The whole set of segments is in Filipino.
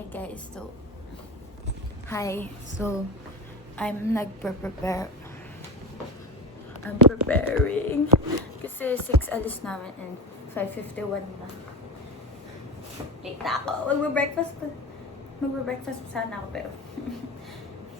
Hi guys, so I'm preparing kasi 6 alis namin and 5:51 na. Late na ako. Magbe-breakfast sana ako pero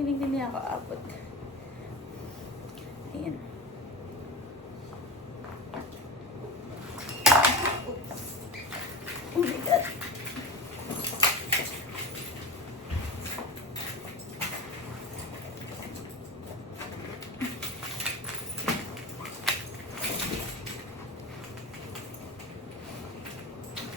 hindi ako abot. Ayan. Oh my God.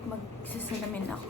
Magsasalamin ako.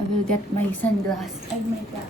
I will get my sunglasses. Ay, my God.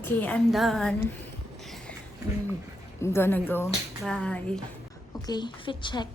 Okay, I'm done. I'm gonna go. Bye. Okay, fit check.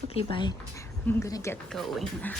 Okay, bye. I'm gonna get going na.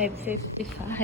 5:55.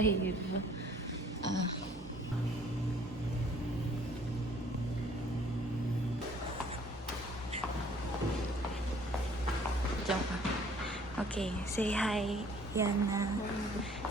Okay, say hi, Yana.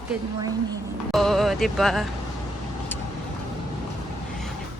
Good morning. Oh, diba?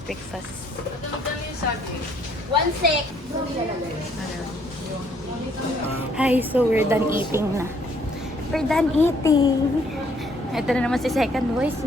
Breakfast. One sec. Hi, so we're done eating na. We're done eating. Ito na naman si second voice.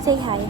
Say hi.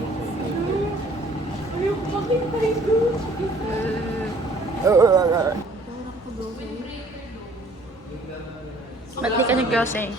Ba't di ka nag-grocery?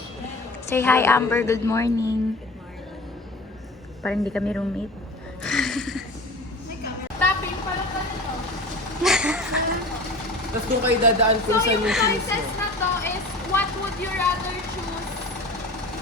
Say hi, Amber. Good morning. Parang hindi kami roommate. Tapping, parang ganito. Tapos kung kayo dadaan kung So saan yung yung choose choices mo. na to is, what would you rather choose?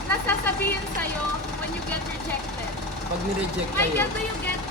Nasasabihin sa'yo when you get rejected. Pag nireject My kayo, God, do you get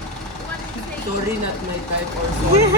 what I'm saying? sorry not my type or sorry.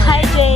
Hi, Jay.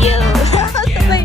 You. Sabay.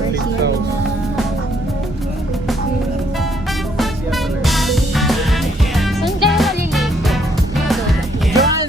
We're here na. Saan kayo naliligo? John!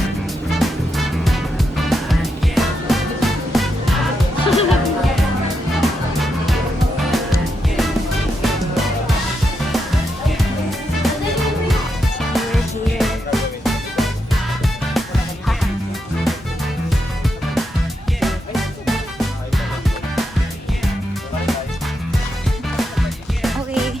Okay.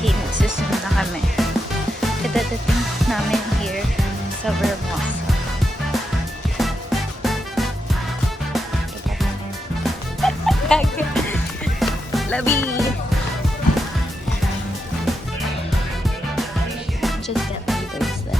Okay, magsusunod na kami. Kadadating namin here sa Vermosa. Labi! just get my bracelet.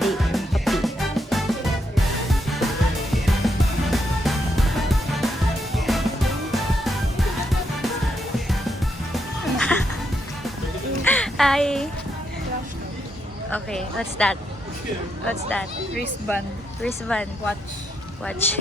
Date happy. Hi. Okay, what's that? What's that? Wristband. Wristband. Watch. Watch.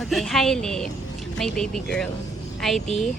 Okay, hi Le. My baby girl. ID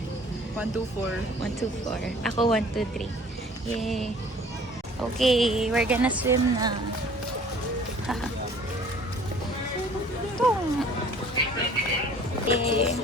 124. 124. Ako 123. Yay. Okay, we're gonna swim na. Tung. Yay.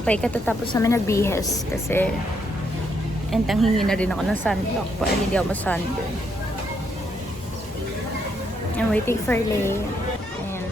Okay, katatapos namin nagbihes kasi entang hingi na rin ako ng sunblock para hindi ako masunburn. I'm waiting for Lay. Ayan.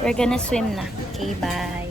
We're gonna swim na. Okay, bye.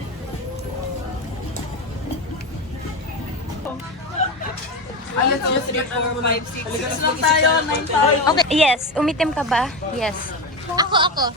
Let's just 3, 4, 5, 6. 6 lang tayo, 9 tayo. Okay, yes. Umitim ka ba? Yes. Ako.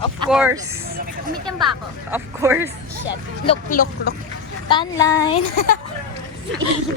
Of course. Umitim ba ako? Of course. Shit. Look. Tan line.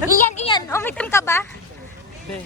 Iyan. Umitim ka ba?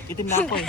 Itim na ako eh.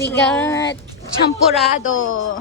We got champurrado.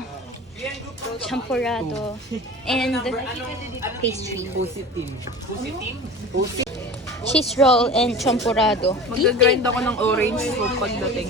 And pastry. Cheese roll and champurrado. Mag-grind ako ng orange fruit pagdating.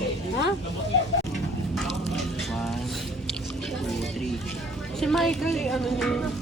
Si Michael, ano niya?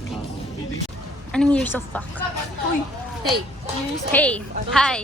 Anong years of fuck? Uy. Hey. Hey, hi.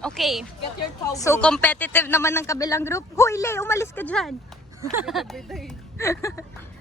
Okay. Get your towel. So competitive naman ng kabilang group. Hoy, Le, umalis ka dyan.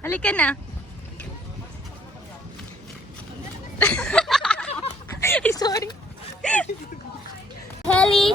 Halika na. Ay, sorry. Helly.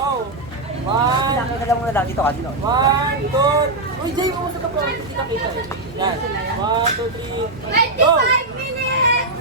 Nakita lang muna lang. Dito ka. Dito. 1, 2. Uy, Jay, pumunta ka pa. Kita-kita eh. Yan. 1, 2, 3. Go! 25 minutes!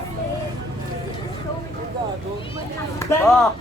Oh!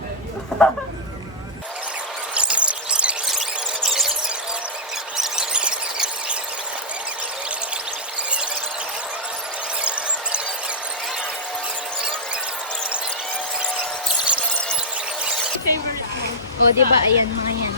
O, diba? Ayan, mga yan.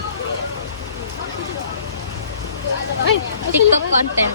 Ay, TikTok content.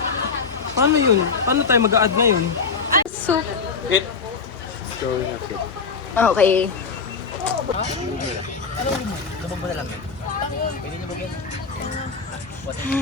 Paano yun? Paano tayo mag-a-add ngayon? So, It. Story na it. okay.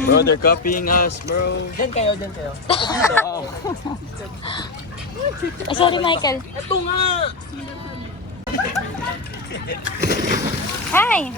Bro, they're copying us, bro. Diyan kayo. Oh. Sorry, Michael. Ito nga! Hi!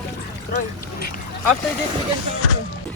After this, we can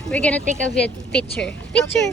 We're gonna take a picture. Picture!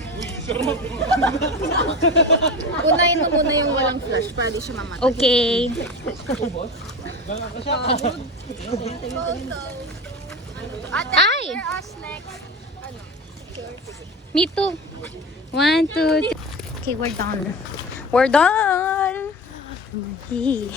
Unahin mo muna yung walang flash para di siya mamatay. Okay. Ay! Me too. 1, 2, 3. Okay, we're done. We're done! Yee.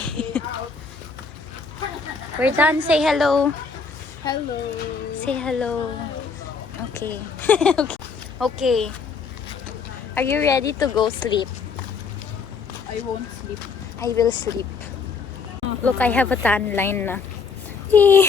We're done. Say hello. Hello. Say hello. Okay. Okay. Are you ready to go sleep? I won't sleep. I will sleep. Look, I have a tan line na. Yee.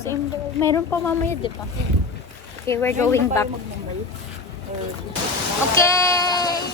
Same girl. Meron pa mamaya, di ba? Okay, we're going back. Okay!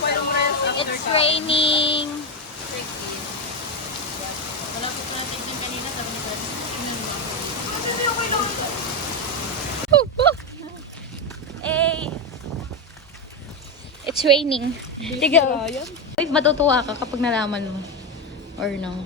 It's raining. Hey! It's raining. Tiga. Wait, matutuwa ka kapag nalaman mo. Or no?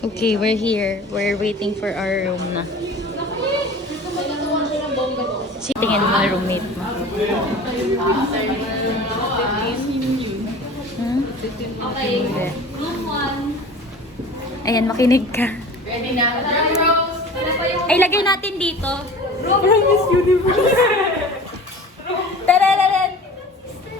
Okay, we're here. We're waiting for our room na. Tingin mo roommate mo. Hmm? Okay. Ayan, makinig ka. Ready na? Ay, lagay natin dito. Miss Universe. Tarararan.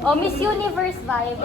Oh, Miss Universe vibe.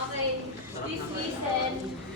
Okay, please listen,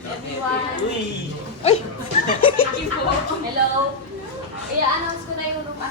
everyone.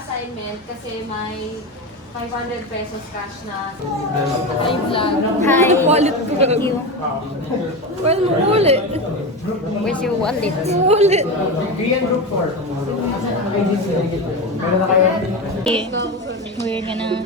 assignment kasi may 500 pesos cash na. Hi. Thank you. Well, ulit. Where's your wallet? Ulit. Okay. We're gonna...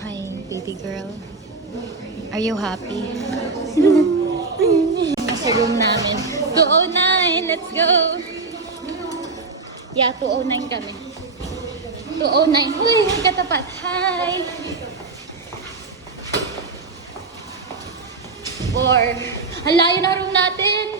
Hi, baby girl. Are you happy? Nasa room namin. 209! Let's go! Yeah, 209 kami. 209. Uy, katapat. Hi! 4. Ang layo na room natin.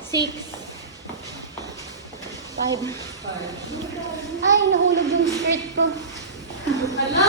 6. 5. Ay, nahulog yung skirt ko. Hello.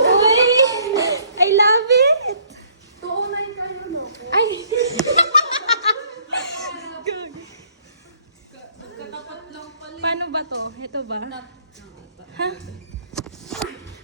Uy! I love it! 209 kayo, no? Ay! Paano ba to? Ito ba? Ha?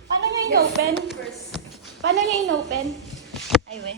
Paano niya in-open? Paano niya in-open? Ay, we.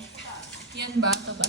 Yan ba? Ito ba?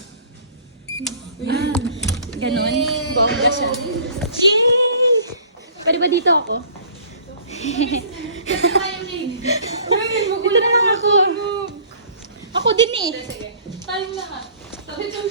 Ganon. Bongga siya. Yay! Pwede ba dito ako? Dito na lang ako. Ako din eh. Sige. Tayong lahat. Sabi ko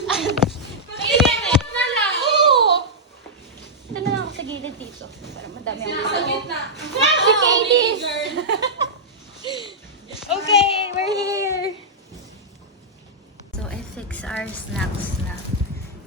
na lang. Oo. Dito na lang ako sa gilid dito. Para madami ako. sa gitna. Si Katie's! Okay, we're here! So, I fix our snacks na.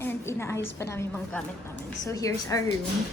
And inaayos pa namin yung mga gamit namin. So, here's our room.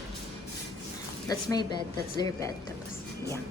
That's my bed. That's their bed. Tapos, yeah.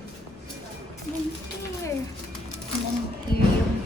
And then here. And then here yung...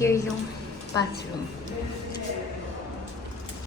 Here yung bathroom.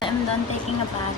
I'm done taking a bath.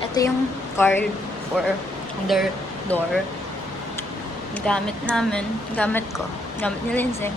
Ito yung card for their door. Gamit namin. Gamit ko. Gamit ni Lindsay.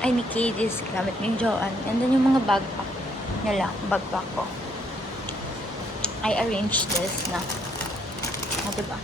Ay, ni Katie's. Gamit ni Joanne. And then yung mga backpack nila. Backpack ko. I arranged this na. O, diba?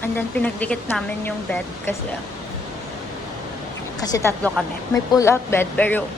And then, pinagdikit namin yung bed kasi tatlo kami. May pull-out bed, pero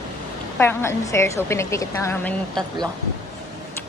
parang unfair. So, pinagdikit na namin yung tatlo.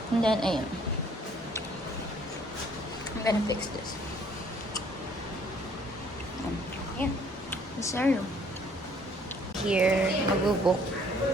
And then, ayun. I'm gonna fix this. Yeah. This is our room. Here, mag-book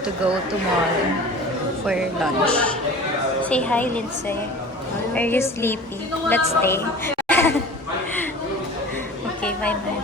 to go to mall for lunch. Say hi, Lindsay. Are you sleepy? Let's stay. Okay, bye-bye.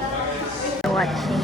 Watching.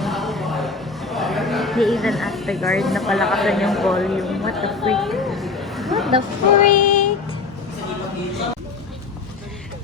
They even asked the guard na palakasan yung volume. What the freak? What the freak?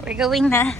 We're going na.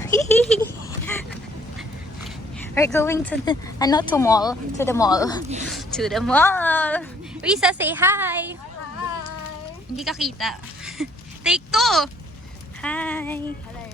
We're going to the, to mall. To the mall. To the mall. Risa, say hi. Hi! Hindi ka kita. Take 2. Hi. Hello.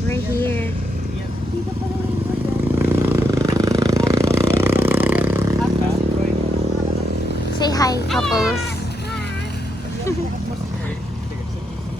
We're here. Say hi, couples.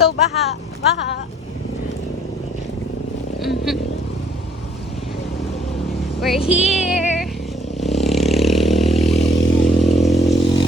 So, baha. Baha. We're here.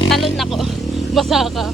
Talon ako. Basa ka.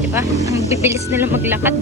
Diba? Ang bibilis nila maglakad.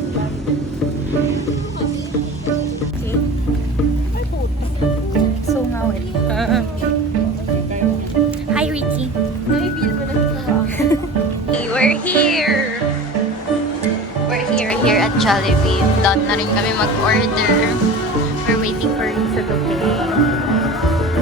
So ngawin. Hi, Ricky. We're here. We're here at Jollibee. Done na rin kami mag-order. We're waiting for Risa to pay.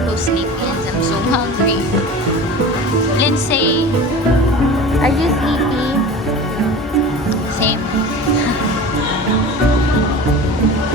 So sleepy and I'm so hungry. Lindsay, are you sleepy? Same.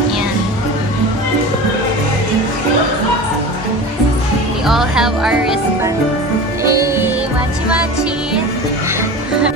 Yan. We all have our wristbands. Hey, machi-machi.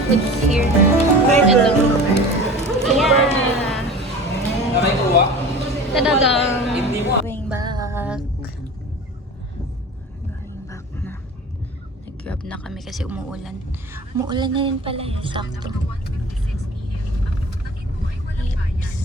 It's here. Ito. Yeah. Tadadang. Going back. Going back na. Nag-grab na kami kasi umuulan. Umuulan na rin pala eh. Sakto.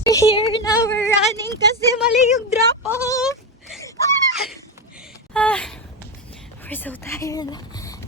Yes. We're here now. We're running kasi mali yung drop-off. We're so tired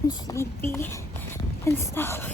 and sleepy and stuff.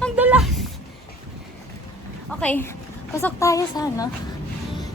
Ang dulas. Okay, pasok tayo sa ano.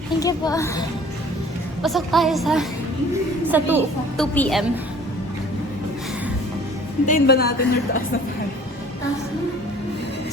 Thank you po. Pasok tayo sa 2 p.m. Hintayin ba natin yung taas na pan?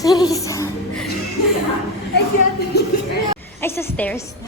Si Lisa. Ay, sa stairs.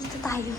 Dito tayo.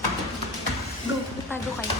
Go, itago kayo.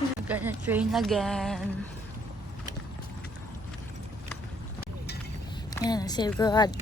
We're gonna train again. Yan, say good.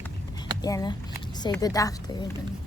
Yan, say good afternoon.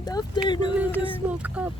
Good afternoon. I just woke up.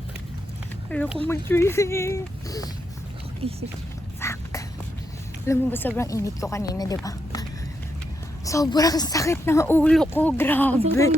Ayoko mag-train. Isip. Fuck. Alam mo ba sobrang init ko kanina, di ba? Sobrang sakit ng ulo ko. Grabe.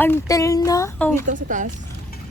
Until now. Dito sa taas.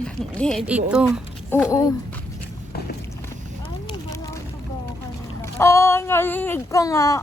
Hindi, dito. Oo. Oh, narinig ko nga.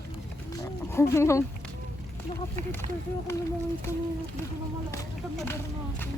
Nakapagod kasi ako lumangoy kanina. Hindi ko na malaki. Nagmadar na ako.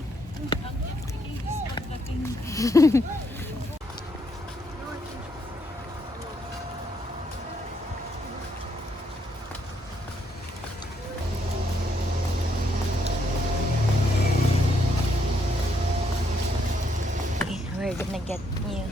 We're gonna get new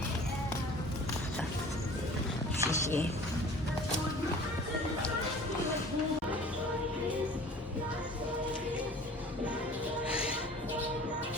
sushi.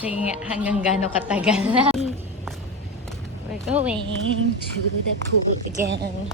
Sige nga, hanggang gaano katagal na. We're going to the pool again.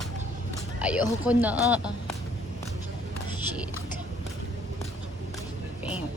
Ayoko na. Shit. Bam.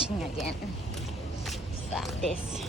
Ching again. Stop this.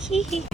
Hehe.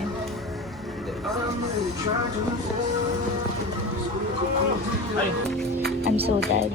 I'm so dead.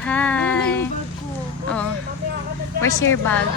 Hi. Oh. Where's your bag?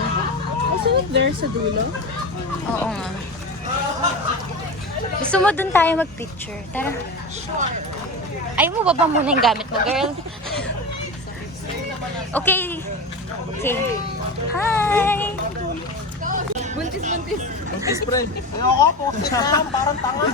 Isn't it there sa dulo? Oo nga. Gusto mo dun tayo mag-picture? Tara. Ay mo baba muna yung gamit mo, girl. Okay. Okay. Hi. Buntis. Buntis, friend. Ayoko po. Parang tanga.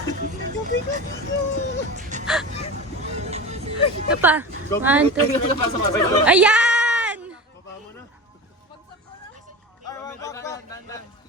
Ito pa. 1, 2, 3. Ayan!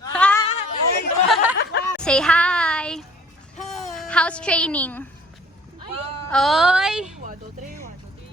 Hi! Say hi! How's training? Oy!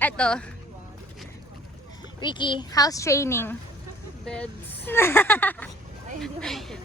Eto. Ricky, how's training? Beds.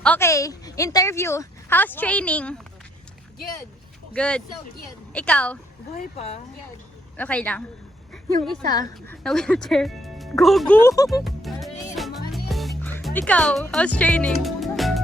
Okay, interview. How's training? Good. Good. So good. Ikaw? Buhay pa. Good. Okay lang. Yung isa, na wheelchair. Gogo! Ikaw, how's training?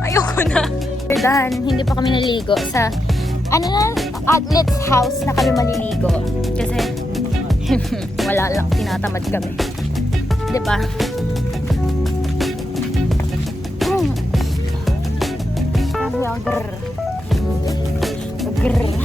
Ayoko na. We're done. Hindi pa kami naligo sa, Athlete's house na kami maliligo. Kasi, wala lang, tinatamad kami. Diba? Sabi ako, grrr. Grrr.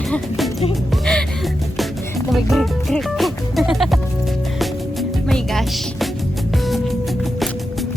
May grrr, grrr. My gosh.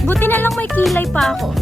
Buti na lang may kilay pa ako.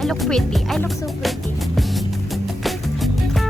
I look pretty. I look so pretty.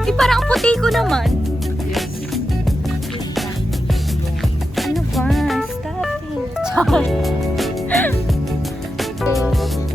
Di parang puti ko naman. Ano ba? Stop it.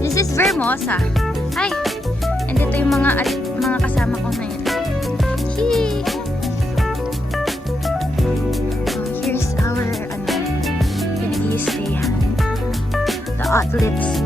This is Vermosa. Ay! Andito yung mga kasama ko na yun. Yee! Here's our, pinag-i-stayan. The athletes.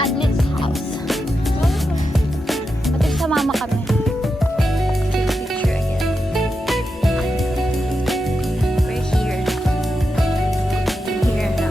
Athlete's house. At sa mama kami. Take a picture again. We're here. Here na.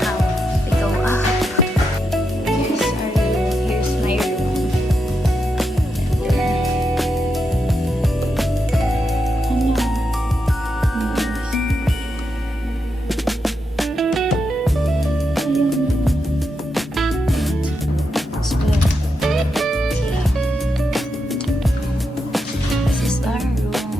How we go up. Here's our room. Here's my room.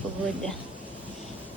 food.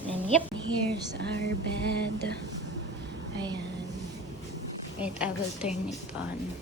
And yep, here's our bed. Ayan. Wait, I will turn it on.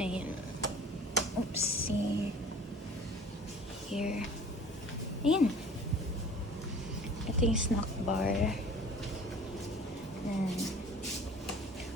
Ayan. Oopsie. Here. Ayan. Ito yung snack bar. Ayan.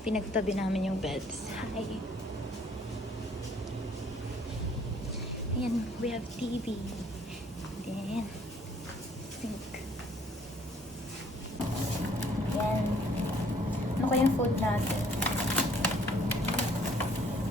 Pinagtabi namin yung beds. Hi. Ayan, we have TV. Then, sink. Ayan. Ano kaya yung food natin?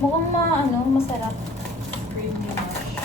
Mukhang masarap. Creamy mash.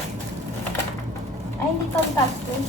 Ay, hindi pa tapos.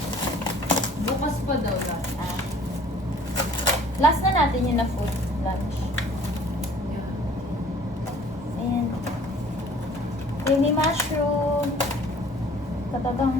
Bukas pa daw lang. Ah. Last na natin yun na food. Lunch. Ayan. Creamy mushroom. Katagang...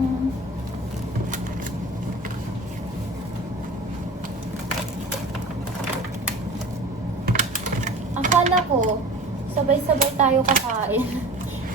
Akala ko, sabay-sabay tayo kakain.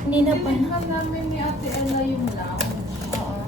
Hindi na pa. Pinaghan namin ni Ate Ella yung lounge. Oo.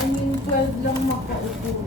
I mean, 12 lang makaupo doon.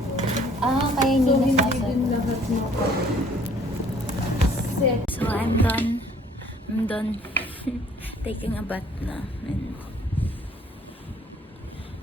Ah, kaya hindi So, hindi nasasad. din lahat makaupo. So, I'm done taking a bath na. And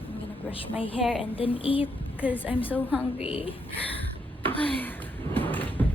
I'm gonna brush my hair and then eat because I'm so hungry.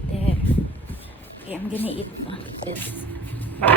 There. Okay, I'm gonna eat na this. So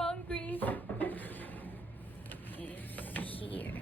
hungry. It's here.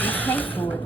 It's my food.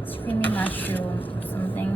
It's creamy mushroom, something.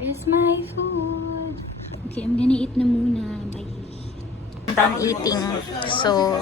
Here's my food. Okay, I'm gonna eat na muna. Bye. Done eating. So,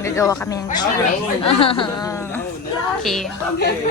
gagawa kami ng chai. Okay.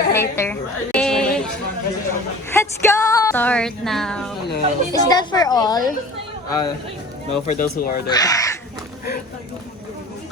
Later. Okay. Let's go! Start now. Is that for all? No, for those who order.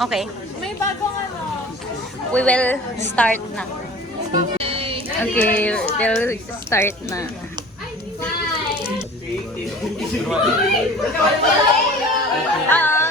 Okay. May bagong ano. We will start na. Okay, we'll start na. Ah!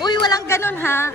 Uy, walang ganun ha.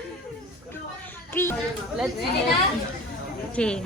Let's see. Okay.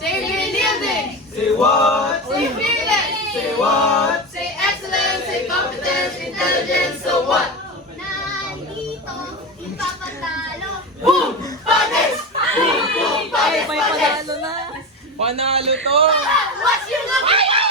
Say building. Say what? Say fearless. Say what? Say excellence. Say competence. Intelligence. So what? Nandito, ipapatalo. Boom! Panis! Boom! Boom! Panis! May panalo na. Panalo to! What you looking for?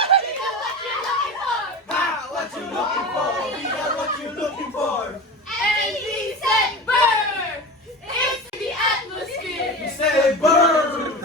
What you looking for? We are what you looking for! Anything said burn. It's the atmosphere. Say burn!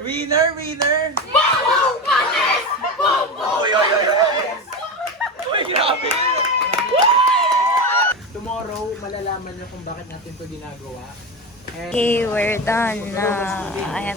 Winner! Winner! Boom! Panis! Boom! Boom! Uy! Uy! Uy! Uy! Grabe! Tomorrow, malalaman nyo kung bakit natin to ginagawa. And Okay, we're done na. I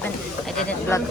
didn't vlog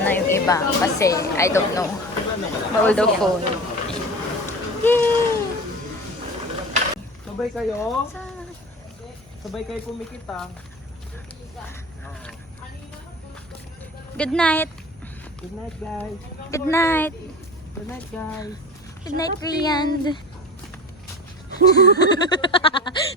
na yung iba kasi I don't know. Hold the phone. Yay! sabay kayo. Sabay kayo pumikit ah. Good night. Good night guys. Good night. Good night guys. Good night, Rian.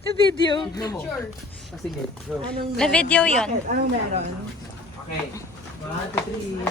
The video. Tignan mo. Sure. Sige. Go. The video yon. Anong meron? Okay. 1, 2,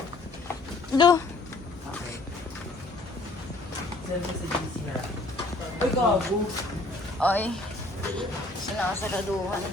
3. Do. Send mo sa GC na. Uy, gago. Ay. Sinasaraduhan.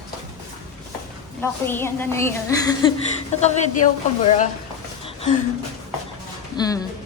Lucky, ano yun? Naka-video ka, bro.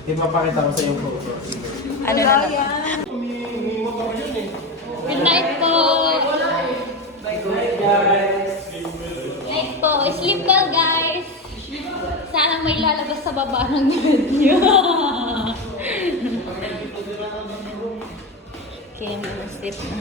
Di mapakita ko sa yung photo. Ano na lang? Good night po! Night po! Sleep well, guys! Sana may lalabas sa baba ng video. Okay, I'm gonna sleep na.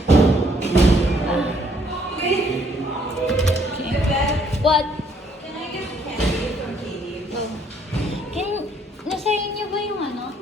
Okay. What? Oh. Nasa inyo ba yung ano?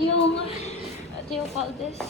Yung, what do you call this?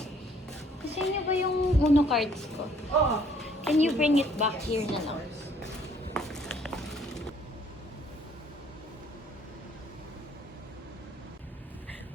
Nasa inyo ba yung Uno cards ko? Oo. Can you bring it back here na lang?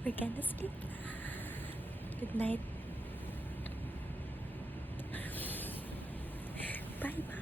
We're gonna sleep. Good night. Bye-bye.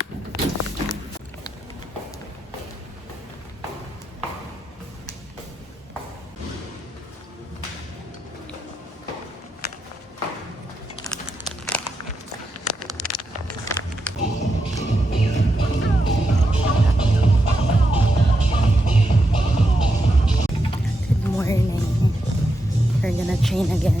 train again.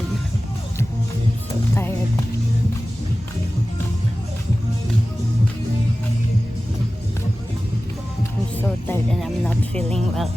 So tired. I'm so tired and I'm not feeling well.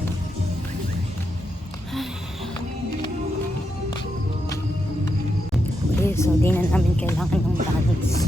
Okay, so di na namin kailangan ng balance.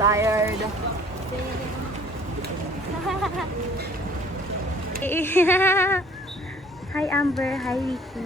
tired. Hi Amber, hi Ricky.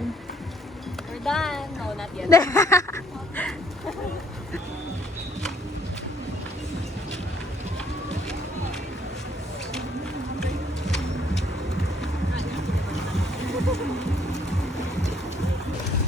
We're done. No, not yet.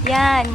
Yan.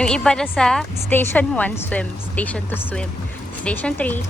Yung iba na sa Station 1 swim, Station 2 swim, Station 3.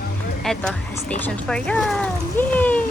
Eto, Station 4 yan. Yay!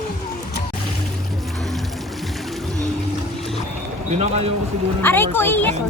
Yun ang kayo ko siguro. Aray ko iyan.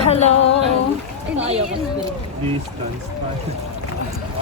Hello. Distance pa.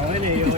Okay na yun.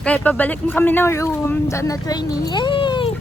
Kaya pabalik mo kami ng room. Done na training. Yay!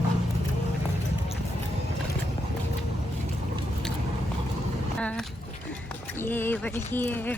Yay, we're here.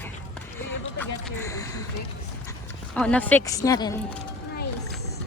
Oh, na-fix niya rin. Nice.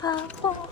Papo.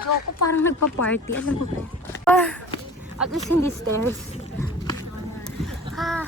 Ako parang nagpa-party. Alam mo ba? At least hindi stairs. Ha.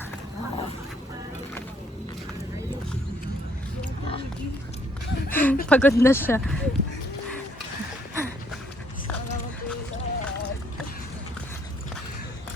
Pagod na siya.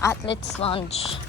Athlete's lunch.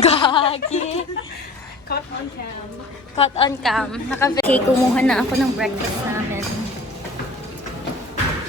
Gagi. Cut on cam. Cut on cam. Okay, kumuha na ako ng breakfast namin.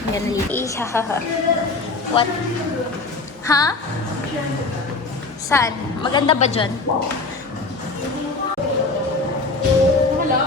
Yan, what? Ha? Saan? Maganda ba dyan?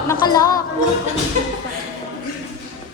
Nakalock.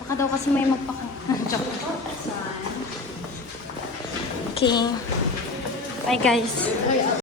Baka daw kasi may magpaka. Joke. Okay. Bye guys.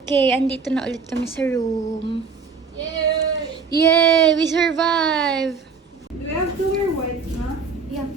Okay, andito na ulit kami sa room. Yay! Yay! We survived! Do we have to wear white na? Yeah.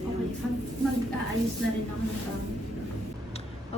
Okay, mag-aayos na rin ako ng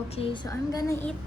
Okay, so I'm gonna eat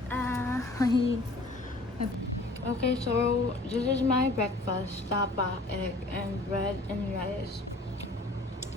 okay, so this is my breakfast. Tapa, egg, and bread and rice.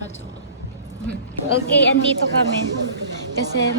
That's all. Okay, andito kami. Kasi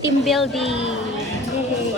team building. Yay!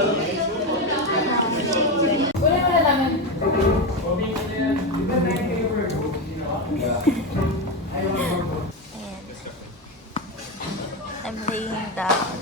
I'm laying down.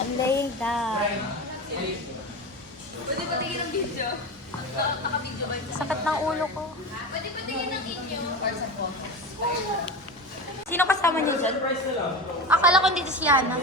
I'm laying down. Pwede ba tingin ng video? Naka-video kayo. Sakit ng ulo ko. Pwede ba tingin ng inyo? Or sa focus? Sino kasama niyo dyan? Akala ko dito si Yana.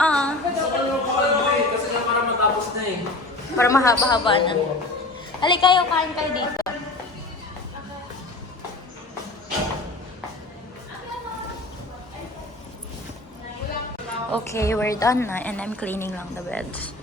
Ah. Kasi nga para matapos na eh. Para mahaba-haba na. Halika kayo, kain kayo dito. Okay, we're done na and I'm cleaning lang the beds.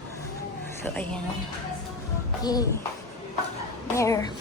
So, ayan. Yay. There.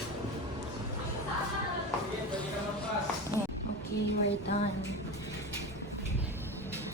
Okay, we're done.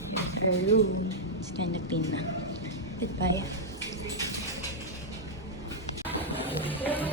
Here's our room. It's kind of clean na. Goodbye.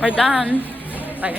We're done. Bye.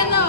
Ano?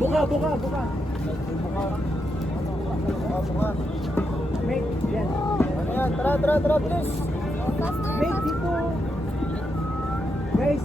Buka, buka, buka. Make, yan. Ayan, tara, please. Make dito. Guys.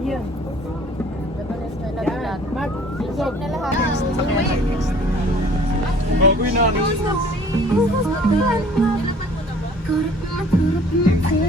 Yan. Yan, Matt. Isog. Bagoy na. Could have been